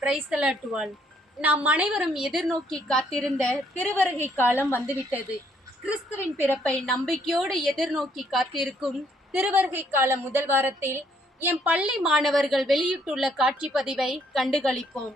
Praise the Lord to all. நாம் அனைவரும் எதிர்நோக்கி காத்திருந்த திருவருகை காலம் வந்துவிட்டது. கிறிஸ்துவின் பிறப்பை நம்பிக்கையோடு எதிர்நோக்கி காத்திருக்கும் திருவருகை கால முதல் வாரத்தில் என் பள்ளி மாணவர்கள் வெளியிட்டுள்ள காட்சி பதிவை கண்டுகளிப்போம்.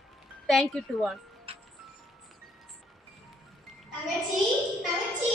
Thank you to all. தங்கச்சி தங்கச்சி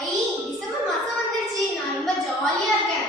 ஐ டிசம்பர் மாசம் வந்துருச்சு. நான் ரொம்ப ஜாலியா இருக்கேன்.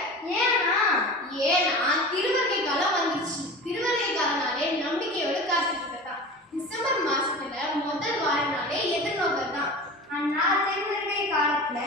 ஏன்னா திருவருகை காலம் வந்துருச்சு. திருவருகை காலம்னாலே நம்பிக்கையோட காத்துக்கிட்டதான். டிசம்பர் மாசத்துல முதல் வாரம்னாலே எதிர்நோக்கத்தான். அண்ணா, திருவருகை காலத்துல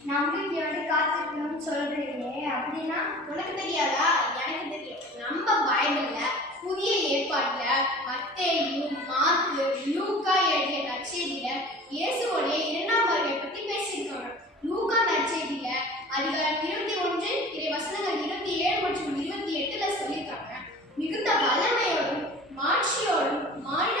நம்பிக்கையோட காத்துக்கணும்னு சொல்றீங்க, அப்படின்னா உனக்கு தெரியாதா? எனக்கு தெரியும். நம்ம பைபிள்ல புதிய ஏற்பாட்டுல மத்தேயு, மார்க்கு, லூக்கா எழுதிய நற்செய்தியில இயேசுவோடைய இரண்டாம் வருகை பத்தி பேசியிருக்காங்க. லூக்கா நற்செய்தியில அதிகாரம் 21 இறை வசனங்கள் 27 மற்றும் 28ல சொல்லியிருக்காங்க. மிகுந்த வல்லமையோடும் மாட்சியோடும் மானிட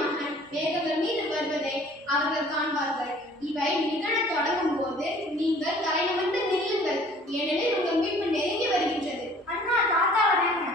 மகன் மேகங்கள் மீது வருவதை அவர்கள் காண்பார்கள். இவை நிகழத் தொடங்கும் போது நீங்கள் தலை நிமிர்ந்து நில்லுங்கள், ஏனெனில் உங்கள் மீட்பு நெருங்கி வருகின்றது. அண்ணா, தாத்தா வராங்க.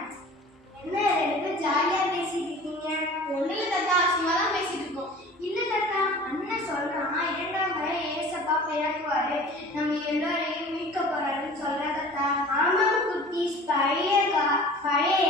என்ன ரெண்டு ஜாலியா பேசிட்டு இருக்கீங்க? ஒண்ணுல தாத்தா, சும்மா தான் பேசிட்டு இருக்கோம். இல்ல தாத்தா, அண்ணன் சொல்றான் இரண்டாம் முறை ஏசப்பா பிறக்குவாரு, நம்ம எல்லாரையும் மீட்க போறாருன்னு சொல்ற தாத்தா. ஆமாம் குட்டீஸ், பழைய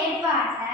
ஏற்பாட்டை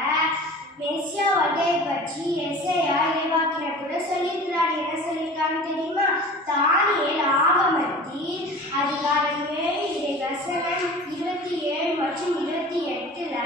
மெசியா வகையை பற்றி எசையா இறைவாக்கினர் கூட சொல்லியிருக்கிறார். என்ன சொல்லியிருக்கான்னு தெரியுமா? தானியேல் ஆகமத்தில் அதிகாரம் 7 இறை வசனம் 27 மற்றும் 28ல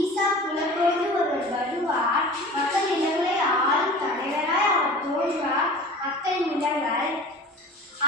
ஈசா குலத்தோடு ஒருவர் வருவார், மக்கள் இனங்களை ஆள் தலைவராய் அவர் தோன்றார், மக்கள் நிலங்கள்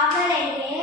அவரையே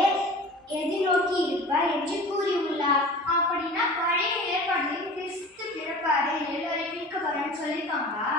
எதிர்நோக்கி இருப்பார் என்று கூறியுள்ளார். அப்படின்னா பழைய ஏற்பாட்டில் கிறிஸ்து பிறப்பாரு, எல்லோரையும் மீட்க போறான்னு சொல்லியிருக்காங்களா?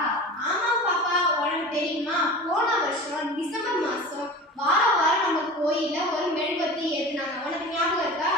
ஆமா பாப்பா, உனக்கு தெரியுமா? போன வருஷம் டிசம்பர் மாசம் வாரம் நம்ம கோயில்ல ஒரு மெழுகுவர்த்தி ஏத்துனாங்க. உனக்கு ஞாபகம் இருக்கா?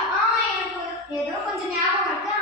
எனக்கு ஏதோ கொஞ்சம் ஞாபகம் இருக்கு.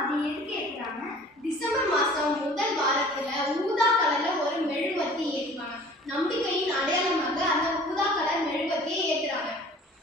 அது எதுக்கு ஏத்துறாங்க? டிசம்பர் மாசம் முதல் வாரத்துல ஊதா கலர்ல ஒரு மெழுகுவர்த்தி ஏத்துவாங்க. நம்பிக்கையின் அடையாளமாக அந்த ஊதா கலர் மெழுகுவர்த்தியை ஏத்துறாங்க.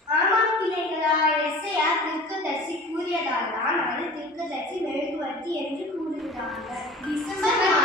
ஆமாம் பிள்ளைகளா, எஸ்ஐயா தீர்க்கதரிசி கூறியதால் தான் அது தீர்க்கதரிசி மெழுகுவர்த்தி என்று கூறுகிறாங்க. டிசம்பர்